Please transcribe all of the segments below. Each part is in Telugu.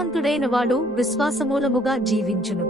నీతిమంతుడైన వాడు విశ్వాసమూలముగా జీవించును.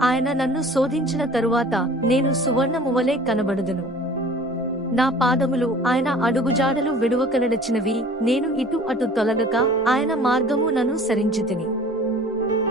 ఆయన నన్ను శోధించిన తరువాత నేను సువర్ణమువలే కనబడుదును. నా పాదములు ఆయన అడుగుజాడలు విడువక నడచినవి. నేను ఇటు అటు తొలగక ఆయన మార్గము నన్ను సరించితిని.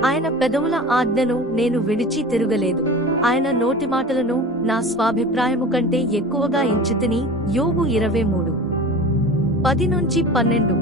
ఆయన పెదవుల ఆజ్ఞను నేను విడిచి తిరుగలేదు. ఆయన నోటి మాటలను నా స్వాభిప్రాయము కంటే ఎక్కువగా ఎంచితిని. యోబు 23:10-12.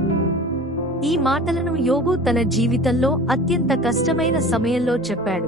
ఈ మాటలను యోబు తన జీవితంలో అత్యంత కష్టమైన సమయంలో చెప్పాడు.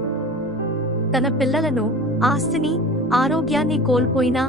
తన పిల్లలను, ఆస్తిని, ఆరోగ్యాన్ని కోల్పోయినా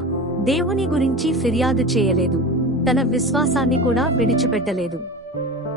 దేవుని గురించి ఫిర్యాదు చేయలేదు. తన విశ్వాసాన్ని కూడా విడిచిపెట్టలేదు.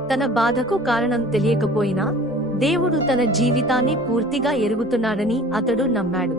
తన బాధకు కారణం తెలియకపోయినా దేవుడు తన జీవితాన్ని పూర్తిగా ఎరుగుతున్నాడని అతడు నమ్మాడు.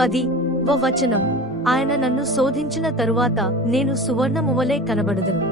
10వ వచనం, ఆయన నన్ను శోధించిన తరువాత నేను సువర్ణమువలే కనబడుదును.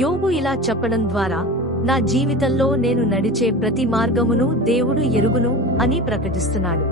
యోబు ఇలా చెప్పడం ద్వారా నా జీవితంలో నేను నడిచే ప్రతి మార్గమును దేవుడు ఎరుగును అని ప్రకటిస్తున్నాడు.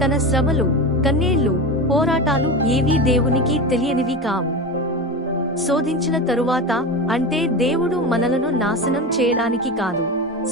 తన శ్రమలు, కన్నీళ్లు, పోరాటాలు ఏవీ దేవునికి తెలియనివి కావు. శోధించిన తరువాత అంటే దేవుడు మనలను నాశనం చేయడానికి కాదు,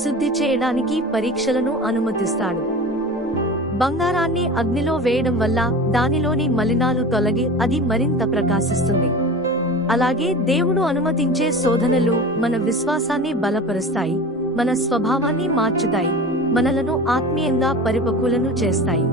శుద్ధి చేయడానికి పరీక్షలను అనుమతిస్తాడు. బంగారాన్ని అగ్నిలో వేయడం వల్ల దానిలోని మలినాలు తొలగి అది మరింత ప్రకాశిస్తుంది. అలాగే దేవుడు అనుమతించే శోధనలు మన విశ్వాసాన్ని బలపరుస్తాయి, మన స్వభావాన్ని మార్చుతాయి, మనలను ఆత్మీయంగా పరిపక్వులను చేస్తాయి.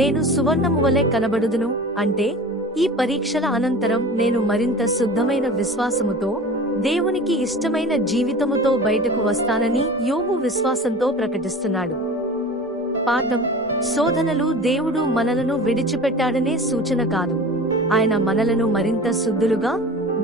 నేను సువర్ణమువలే కనబడుదును అంటే ఈ పరీక్షల అనంతరం నేను మరింత శుద్ధమైన విశ్వాసముతో, దేవునికి ఇష్టమైన జీవితముతో బయటకు వస్తానని యోబు విశ్వాసంతో ప్రకటిస్తున్నాడు. పాఠం: శోధనలు దేవుడు మనలను విడిచిపెట్టాడనే సూచన కాదు, ఆయన మనలను మరింత శుద్ధులుగా,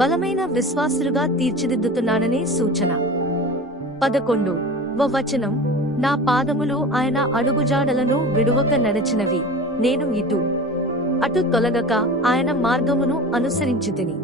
బలమైన విశ్వాసులుగా తీర్చిదిద్దుతున్నాడనే సూచన. 11వ వచనం, నా పాదములు ఆయన అడుగుజాడలను విడువక నడచినవి. నేను ఇటు అటు తొలగక ఆయన మార్గమును అనుసరించితిని.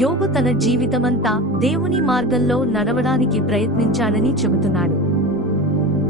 యోబు తన జీవితమంతా దేవుని మార్గంలో నడవడానికి ప్రయత్నించాడని చెబుతున్నాడు.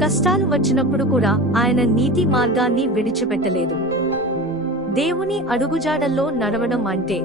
కష్టాలు వచ్చినప్పుడు కూడా ఆయన నీతి మార్గాన్ని విడిచిపెట్టలేదు. దేవుని అడుగుజాడల్లో నడవడం అంటే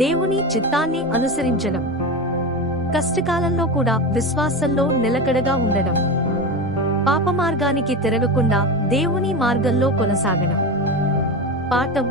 దేవుని చిత్తాన్ని అనుసరించడం. కష్టకాలంలో కూడా విశ్వాసంలో నిలకడగా ఉండడం. పాపమార్గానికి తిరగకుండా దేవుని మార్గంలో కొనసాగడం. పాఠం: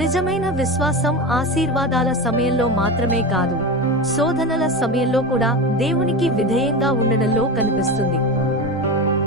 నిజమైన విశ్వాసం ఆశీర్వాదాల సమయంలో మాత్రమే కాదు, శోధనల సమయంలో కూడా దేవునికి విధేయంగా ఉండడంలో కనిపిస్తుంది.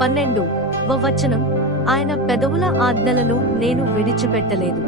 12వ వచనం, ఆయన పెదవుల ఆజ్ఞలను నేను విడిచిపెట్టలేదు.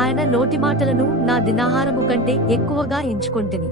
ఆయన నోటి మాటలను నా దినాహారము కంటే ఎక్కువగా ఎంచుకొంటిని.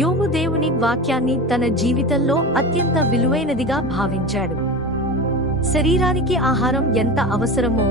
యోబు దేవుని వాక్యాన్ని తన జీవితంలో అత్యంత విలువైనదిగా భావించాడు. శరీరానికి ఆహారం ఎంత అవసరమో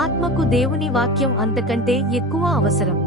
ఆత్మకు దేవుని వాక్యం అంతకంటే ఎక్కువ అవసరం.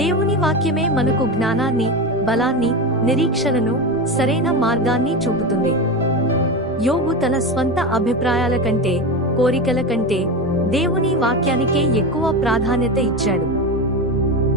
దేవుని వాక్యమే మనకు జ్ఞానాన్ని, బలాన్ని, నిరీక్షణను, సరైన మార్గాన్ని చూపుతుంది. యోబు తన స్వంత అభిప్రాయాల కంటే, కోరికల కంటే దేవుని వాక్యానికే ఎక్కువ ప్రాధాన్యత ఇచ్చాడు.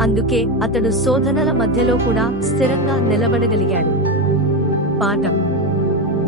అందుకే అతడు శోధనల మధ్యలో కూడా స్థిరంగా నిలబడగలిగాడు. పాఠం: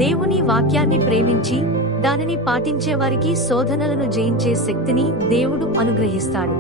దేవుని వాక్యాన్ని ప్రేమించి దానిని పాటించేవారికి శోధనలను జయించే శక్తిని దేవుడు అనుగ్రహిస్తాడు.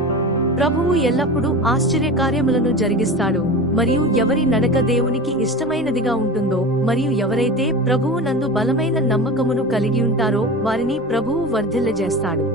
ప్రభువు ఎల్లప్పుడూ ఆశ్చర్యకార్యములను జరిగిస్తాడు. మరియు ఎవరి నడక దేవునికి ఇష్టమైనదిగా ఉంటుందో, మరియు ఎవరైతే ప్రభువు నందు బలమైన నమ్మకమును కలిగి ఉంటారో వారిని ప్రభువు వర్ధిల్లజేస్తాడు.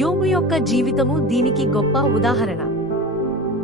యోబు యొక్క జీవితము దీనికి గొప్ప ఉదాహరణ.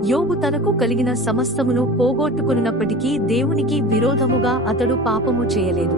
యోబు తనకు కలిగిన సమస్తమును పోగొట్టుకున్నప్పటికీ దేవునికి విరోధముగా అతడు పాపము చేయలేదు.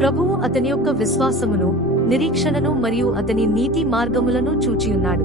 ప్రభువు అతని యొక్క విశ్వాసమును, నిరీక్షణను మరియు అతని నీతి మార్గములను చూచియున్నాడు.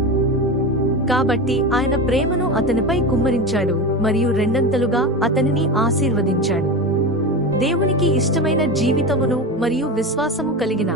కాబట్టి ఆయన ప్రేమను అతనిపై కుమ్మరించాడు మరియు రెండంతలుగా అతనిని ఆశీర్వదించాడు. దేవునికి ఇష్టమైన జీవితమును మరియు విశ్వాసము కలిగిన,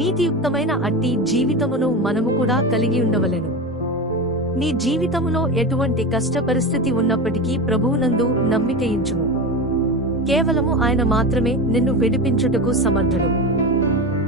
నీతియుక్తమైన అట్టి జీవితమును మనము కూడా కలిగి ఉండవలెను. నీ జీవితములో ఎటువంటి కష్ట పరిస్థితి ఉన్నప్పటికీ ప్రభువునందు నమ్మికయించుము. కేవలము ఆయన మాత్రమే నిన్ను విడిపించుటకు సమర్థుడు.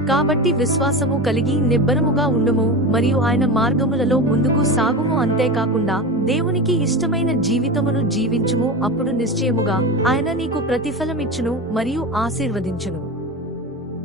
కాబట్టి విశ్వాసము కలిగి నిబ్బరముగా ఉండుము మరియు ఆయన మార్గములలో ముందుకు సాగుము. అంతేకాకుండా దేవునికి ఇష్టమైన జీవితమును జీవించుము. అప్పుడు నిశ్చయముగా ఆయన నీకు ప్రతిఫలమిచ్చును మరియు ఆశీర్వదించును.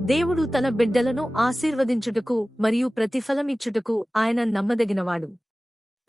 దేవుడు తన బిడ్డలను ఆశీర్వదించుటకు మరియు ప్రతిఫలమిచ్చుటకు ఆయన నమ్మదగినవాడు.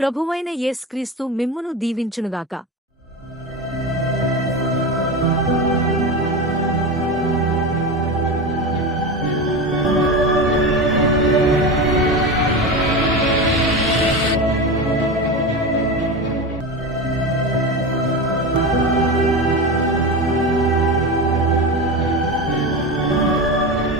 ప్రభువైన యేసుక్రీస్తు మిమ్మును దీవించునుగాక.